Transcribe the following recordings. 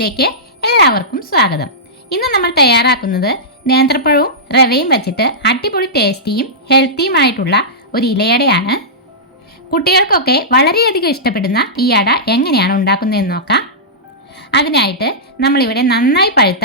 റെസിപ്പീസിലേക്ക് എല്ലാവർക്കും സ്വാഗതം. ഇന്ന് നമ്മൾ തയ്യാറാക്കുന്നത് നേന്ത്രപ്പഴവും റവയും വെച്ചിട്ട് അടിപൊളി ടേസ്റ്റിയും ഹെൽത്തിയുമായിട്ടുള്ള ഒരു ഇലയടയാണ്. കുട്ടികൾക്കൊക്കെ വളരെയധികം ഇഷ്ടപ്പെടുന്ന ഈ അട എങ്ങനെയാണ് ഉണ്ടാക്കുന്നതെന്ന് നോക്കാം. അതിനായിട്ട് നമ്മളിവിടെ നന്നായി പഴുത്ത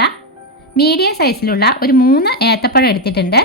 മീഡിയം സൈസിലുള്ള ഒരു 3 ഏത്തപ്പഴം എടുത്തിട്ടുണ്ട്.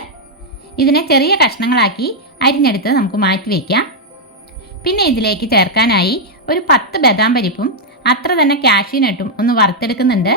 ഇതിനെ ചെറിയ കഷ്ണങ്ങളാക്കി അരിഞ്ഞെടുത്ത് നമുക്ക് മാറ്റി വയ്ക്കാം. പിന്നെ ഇതിലേക്ക് ചേർക്കാനായി ഒരു 10 ബദാം പരിപ്പും അത്ര തന്നെ കാഷ്യൂ നട്ടും ഒന്ന് വറുത്തെടുക്കുന്നുണ്ട്.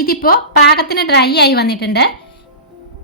ഇതിപ്പോൾ പാകത്തിന് ഡ്രൈ ആയി വന്നിട്ടുണ്ട്.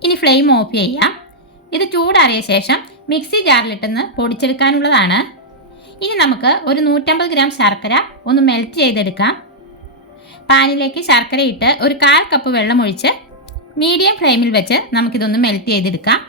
ഇനി ഫ്ലെയിം ഓഫ് ചെയ്യാം. ഇത് ചൂടാറിയ ശേഷം മിക്സി ജാറിലിട്ടൊന്ന് പൊടിച്ചെടുക്കാനുള്ളതാണ്. ഇനി നമുക്ക് ഒരു 150 ഗ്രാം ശർക്കര ഒന്ന് മെൽറ്റ് ചെയ്തെടുക്കാം. പാനിലേക്ക് ശർക്കര ഇട്ട് ഒരു 1/4 കപ്പ് വെള്ളം ഒഴിച്ച് മീഡിയം ഫ്ലെയിമിൽ വെച്ച് നമുക്കിതൊന്ന് മെൽറ്റ് ചെയ്തെടുക്കാം.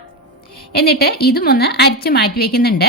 എന്നിട്ട് ഇതും ഒന്ന് അരിച്ച് മാറ്റി വയ്ക്കുന്നുണ്ട്.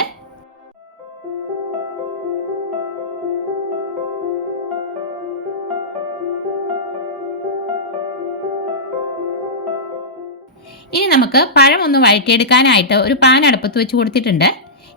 ഇനി നമുക്ക് പഴം ഒന്ന് വഴറ്റിയെടുക്കാനായിട്ട് ഒരു പാൻ അടുപ്പത്ത് വെച്ച് കൊടുത്തിട്ടുണ്ട്.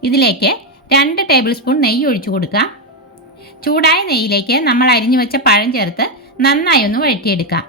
ഇതിലേക്ക് 2 ടേബിൾ സ്പൂൺ നെയ്യ് ഒഴിച്ചു കൊടുക്കാം. ചൂടായ നെയ്യിലേക്ക് നമ്മൾ അരിഞ്ഞു വെച്ച പഴം ചേർത്ത് നന്നായി ഒന്ന് വഴറ്റിയെടുക്കാം.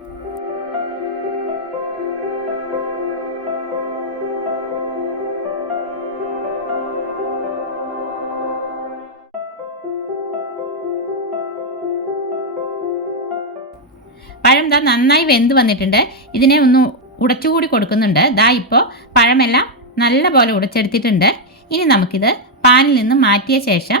പഴം നന്നായി വെന്ത് വന്നിട്ടുണ്ട്. ഇതിനെ ഒന്ന് ഉടച്ചുകൂടി കൊടുക്കുന്നുണ്ട്. ഇപ്പോൾ പഴമെല്ലാം നല്ല പോലെ ഉടച്ചെടുത്തിട്ടുണ്ട്. ഇനി നമുക്കിത് പാനിൽ നിന്ന് മാറ്റിയ ശേഷം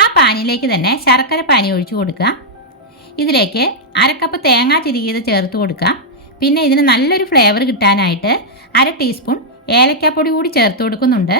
ആ പാനിലേക്ക് തന്നെ ശർക്കര പാനി ഒഴിച്ചു കൊടുക്കുക. ഇതിലേക്ക് 1/2 കപ്പ് തേങ്ങ ചിരകിയത് ചേർത്ത് കൊടുക്കുക. പിന്നെ ഇതിന് നല്ലൊരു ഫ്ലേവർ കിട്ടാനായിട്ട് 1/2 ടീസ്പൂൺ ഏലക്കാപ്പൊടി കൂടി ചേർത്ത് കൊടുക്കുന്നുണ്ട്.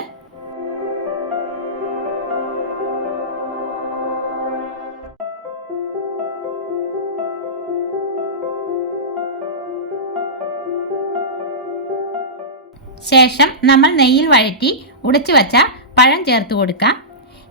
ശേഷം നമ്മൾ നെയ്യിൽ വഴറ്റി ഉടച്ചു വച്ച പഴം ചേർത്ത് കൊടുക്കാം.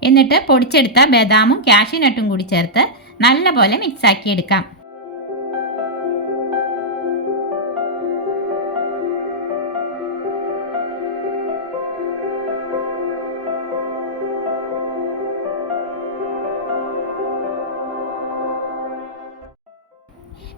എന്നിട്ട് പൊടിച്ചെടുത്ത ബദാമും കാഷ്യൂ നട്ടും കൂടി ചേർത്ത് നല്ലപോലെ മിക്സാക്കി എടുക്കാം.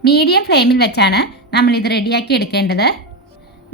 മീഡിയം ഫ്ലെയിമിൽ വെച്ചാണ് നമ്മളിത് റെഡിയാക്കി എടുക്കേണ്ടത്.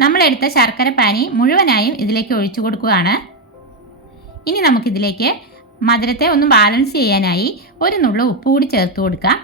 നമ്മളെടുത്ത ശർക്കര പാനി മുഴുവനായും ഇതിലേക്ക് ഒഴിച്ചു കൊടുക്കുകയാണ്. ഇനി നമുക്കിതിലേക്ക് മധുരത്തെ ഒന്ന് ബാലൻസ് ചെയ്യാനായി ഒരു നുള്ളു ഉപ്പ് കൂടി ചേർത്ത് കൊടുക്കാം.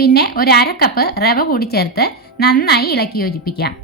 പിന്നെ ഒരു 1/2 കപ്പ് റവ കൂടി ചേർത്ത് നന്നായി ഇളക്കി യോജിപ്പിക്കാം.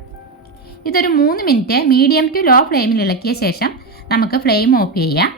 ഇതൊരു 3 മിനിറ്റ് മീഡിയം ടു ലോ ഫ്ലെയിമിൽ ഇളക്കിയ ശേഷം നമുക്ക് ഫ്ലെയിം ഓഫ് ചെയ്യാം.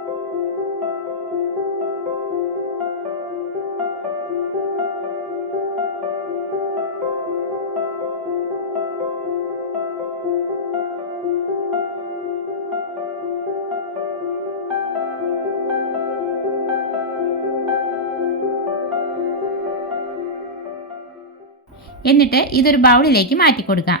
എന്നിട്ട് ഇതൊരു ബൗളിലേക്ക് മാറ്റി കൊടുക്കാം.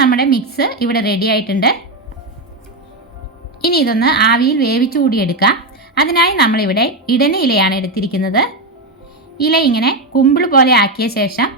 നമ്മുടെ മിക്സ് ഇവിടെ റെഡി ആയിട്ടുണ്ട്. ഇനി ഇതൊന്ന് ആവിയിൽ വേവിച്ചു കൂടിയെടുക്കാം. അതിനായി നമ്മളിവിടെ ഇടന ഇലയാണ് എടുത്തിരിക്കുന്നത്. ഇല ഇങ്ങനെ കുമ്പിൾ പോലെ ആക്കിയ ശേഷം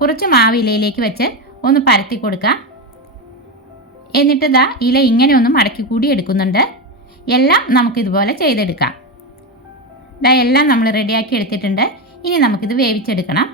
കുറച്ച് മാവ് ഇലയിലേക്ക് വെച്ച് ഒന്ന് പരത്തി കൊടുക്കാം. എന്നിട്ട് ഇല ഇങ്ങനെ ഒന്ന് മടക്കി കൂടി എടുക്കുന്നുണ്ട്. എല്ലാം നമുക്കിതുപോലെ ചെയ്തെടുക്കാം. എല്ലാം നമ്മൾ റെഡിയാക്കി എടുത്തിട്ടുണ്ട്. ഇനി നമുക്കിത് വേവിച്ചെടുക്കണം.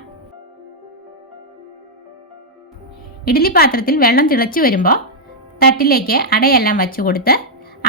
ഇഡ്ഡലി പാത്രത്തിൽ വെള്ളം തിളച്ചു വരുമ്പോൾ തട്ടിലേക്ക് അടയെല്ലാം വച്ചു കൊടുത്ത്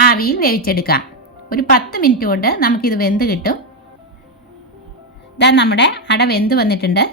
ആവിയിൽ വേവിച്ചെടുക്കാം. ഒരു 10 മിനിറ്റ് കൊണ്ട് നമുക്കിത് വെന്ത് കിട്ടും. നമ്മുടെ അട വെന്ത് വന്നിട്ടുണ്ട്.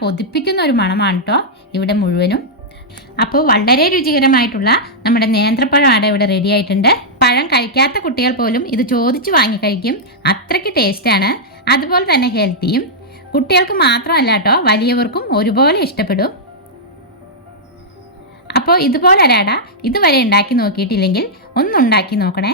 കൊതിപ്പിക്കുന്ന ഒരു മണമാണ് കേട്ടോ ഇവിടെ മുഴുവനും. അപ്പോൾ വളരെ രുചികരമായിട്ടുള്ള നമ്മുടെ നേന്ത്രപ്പഴം അട ഇവിടെ റെഡി ആയിട്ടുണ്ട്. പഴം കഴിക്കാത്ത കുട്ടികൾ പോലും ഇത് ചോദിച്ചു വാങ്ങി കഴിക്കും. അത്രയ്ക്ക് ടേസ്റ്റാണ്. അതുപോലെ തന്നെ ഹെൽത്തിയും. കുട്ടികൾക്ക് മാത്രമല്ല കേട്ടോ, വലിയവർക്കും ഒരുപോലെ ഇഷ്ടപ്പെടും. അപ്പോൾ ഇതുപോലെ അട ഇതുവരെ ഉണ്ടാക്കി നോക്കിയിട്ടില്ലെങ്കിൽ ഒന്നുണ്ടാക്കി നോക്കണേ.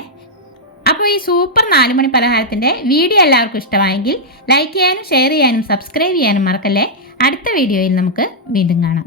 അപ്പോൾ ഈ സൂപ്പർ 4 മണി പലഹാരത്തിൻ്റെ വീഡിയോ എല്ലാവർക്കും ഇഷ്ടമായെങ്കിൽ ലൈക്ക് ചെയ്യാനും ഷെയർ ചെയ്യാനും സബ്സ്ക്രൈബ് ചെയ്യാനും മറക്കല്ലേ. അടുത്ത വീഡിയോയിൽ നമുക്ക് വീണ്ടും കാണാം.